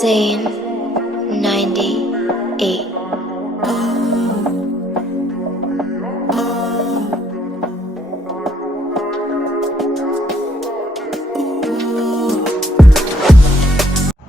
Zane 98.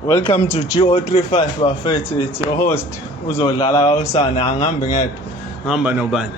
Welcome to GO35 bafethu. It's your host uzodlala kausana angihambe ngedwa. Ngihamba nobani?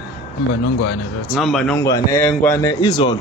Ngihamba nongwane. Ngwane izolo.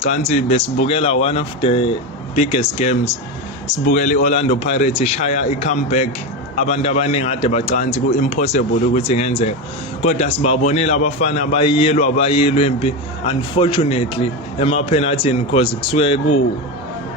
Kanti besibukela one of the biggest games. Sibukela iOrlando Pirates ishaya icomeback. Abantu abaningi ade bacansi ku impossible ukuthi ngenzeka. Kodwa sibabonile abafana abayilwe impi. Unfortunately ema penalty because kusuke ku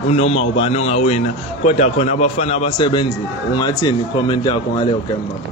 unoma ubani ongawina kodwa khona abafana abasebenzile. Ungathini comment yakho ngaleyo game baba?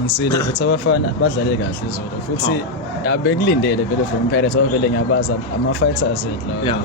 Ngisile ukuthi abafana badlale kahle izolo futhi abekulindele vele from Pirates vele ngiyabaza ama fighters la.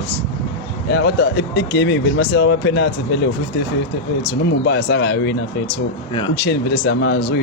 Yeah, kodwa igame vele mase ama penalty vele u50-50 fethu noma ubaya sakayawina fethu. Ucheni vele siyamazi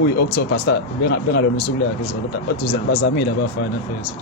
uyi-October star bengalona usuku lakhe izolo kodwa bazamile abafana fethu.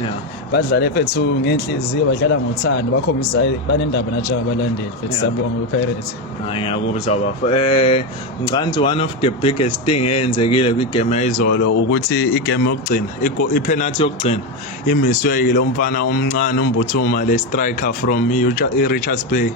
Badlale fethu ngenhliziyo badlala ngothando bakhombisa banendaba natsha abalandeli fethu sabonga uPirates. Ngiyakuzwa bafa. Ngicanti one of the biggest thing eyenzekile kwigame yizolo ukuthi igame yokugcina ipenalty yokugcina imiswe yilo mfana omncane umbuthuma le striker from Richards Bay.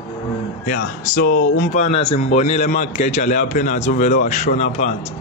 So umfana simbonile emageja le penalty uvele washona phansi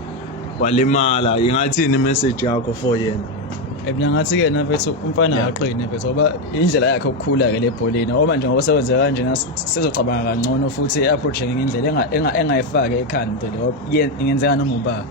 walimala. Ingathini message yakho for yena? Ngathi ke na mfethu umfana aqine mfethu ngoba indlela yakhe ukukhula ke lebholeni ngoba manje ngoba sewenze kanje sizocabanga kangcono futhi approaching indlela engayifaka ekhanda lo ingenzeka noma uba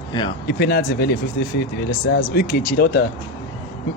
ipenalty vele 50-50 vele siyazi uyigejile kodwa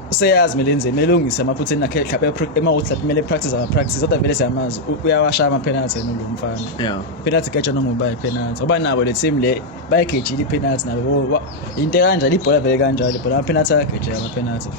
seyazi melungise amaphutha nakhe mhlawumbe emawuthi kumele practice kodwa vele siyamazi uyawasha ama penalty lo mfana. Penalty geja noma uba ipenalty ngoba nabo le team le bayigejile ipenalty nabo into kanjalo ibhola vele kanjalo ibhola ama penalty ageja ama penalty.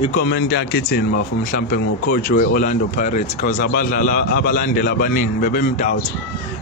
I-comment yakhe ithini mafu mhlambe ngocoach weOrlando Pirates because abadlala abalandeli abaningi bebemdoubt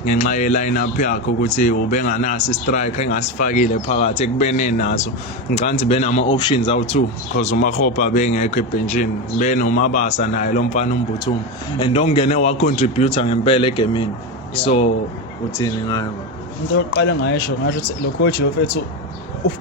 ngenxa ye lineup yakhe ukuthi ubenganasi striker engasifakile phakathi ekubene nazo. Ngicanti benama options awu2 because uMakhopa bengekho ebenchini benomabasa naye lo mfana umbuthuma and ongene wa contributor ngempela egamini. So uthini ngayo? Into yokuqala ngasho ukuthi lo coach lo fethu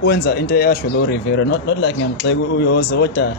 wenza into eyasho lo Rivera not like ngiyamxeka uyoze kodwa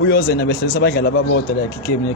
uyoze nabehlalisa abadlali ababodwa like game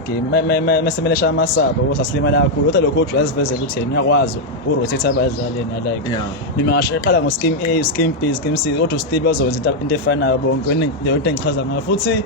mesemele sha amasaba osasilima kakhulu kodwa lo coach uyazivezela ukuthi yena uyakwazi urotate abadlali na like nima ngasho eqala ngo scheme A scheme B scheme C kodwa still bazokwenza into efanayo bonke into engichaza ngayo futhi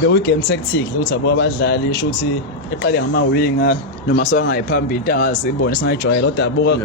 beku game tactic ukuthi abo abadlali isho ukuthi eqale ngama winger noma sowangayiphambili into angazibona singayijwayela kodwa abuka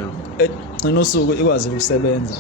nosuku ikwazi ukusebenza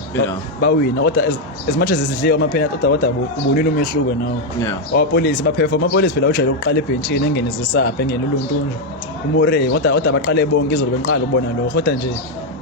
bawina kodwa as much as isidliwa ama penalty kodwa ubonile umehluko nawo. Abapolisi baperform abapolisi phela ujayele ukuqala ebenchini engenisa isapha engene uluntunju umore kodwa baqale bonke izolo benqala ubona lo kodwa nje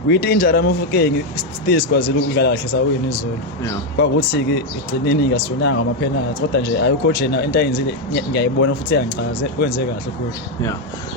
with injury amufukeng still sikwazile ukudlala kahle sawina izolo. Kwakuthi ke igcineni ngasonanga ama penalty kodwa nje ayo coach yena into ayenzile ngiyayibona futhi yangichaze wenze kahle coach.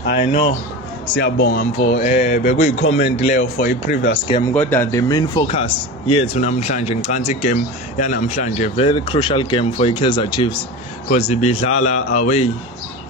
I know siyabonga mfo bekuyi comment leyo for i-previous game kodwa the main focus yethu namhlanje ngicanti igame yanamhlanje very crucial game for iKaizer Chiefs because ibidlala away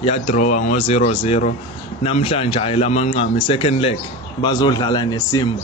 ya draw ngo 0-0 namhlanje ayilamanqama second leg bazodlala neSimba.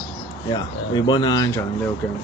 Uyibona kanjani leyo game?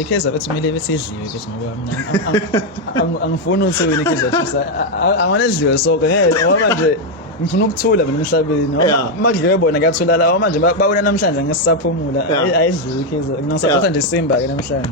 iKaizer bethi kumele besidliwe bethi ngoba mina angifuni ukuthi wena iKaizer Chiefs anganedliwe sonke ngoba manje ngifuna ukuthula mina emhlabeni makudliwe bona kuyathula la manje bawona namhlanje ngesisaphumula ayidliwe iKaizer ngisaphatha nje Simba ke namhlanje.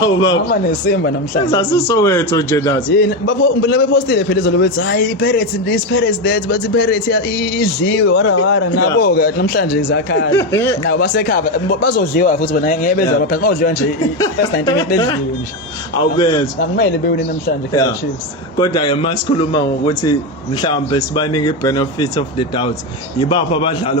Baba neSimba namhlanje sasisowethu nje nathi yini ngibona bepostile phela izolo bethi hayi iPirates that but iPirates idliwe wara nabo ke namhlanje izakhala nabo basekhava bazodliwa futhi bona ngeke beza baphansi bazodliwa nje first 90 minutes bedliwe nje awubeza kumele bewine namhlanje iKaizer Chiefs kodwa ke masikhuluma ngokuthi mhlawumbe sibaningi benefit of the doubt yibapha abadlali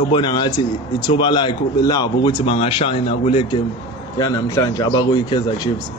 obona ngathi ithuba labo ukuthi bangashayina kule game yanamhlanje abakuyiKaizer Chiefs.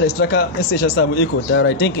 Le striker esisha sabo iGodara I think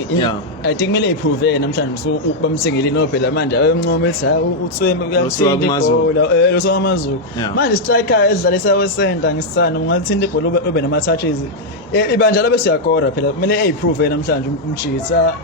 kumele iprove namhlanje so bamthengele no phela manje ayomncoma ethi uTswembe uyamthinta ibhola lo so amazulu manje striker edlala esawe center ngisana ungathinta ibhola ube nama touches Ibanja labe siyakora phela kumele ayiprove namhlanje umjitsa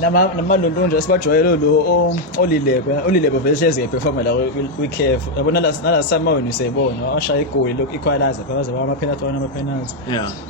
namalolonje sibajwayele lo olilebo vele hleze eperform la kwi-CAF yabona nala samawini usebona washaya igoli lo equalizer phakathi ama-penalty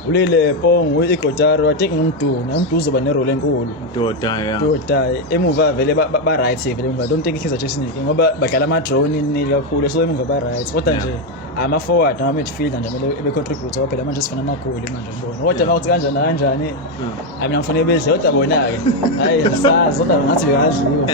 ulilebo ngu-Igotaro I think umdu uzoba nerole enkulu Doda emuva vele ba right vele emuva don't think ikhiza Jason ngoba badlala ama-drone nini kakhulu so emuva ba right kodwa nje ama-forward nama-midfielder nje kumele ebe-contribute phela manje sifuna amagoli manje mbona kodwa mawuthi kanjani mina ngifuna bedle kodwa bona-ke hayi sazi kodwa ngathi bekadliwe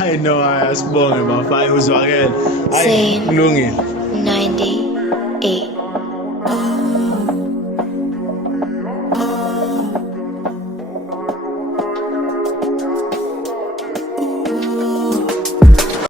I know asibonge bafana uzwakele hayi kulungile 98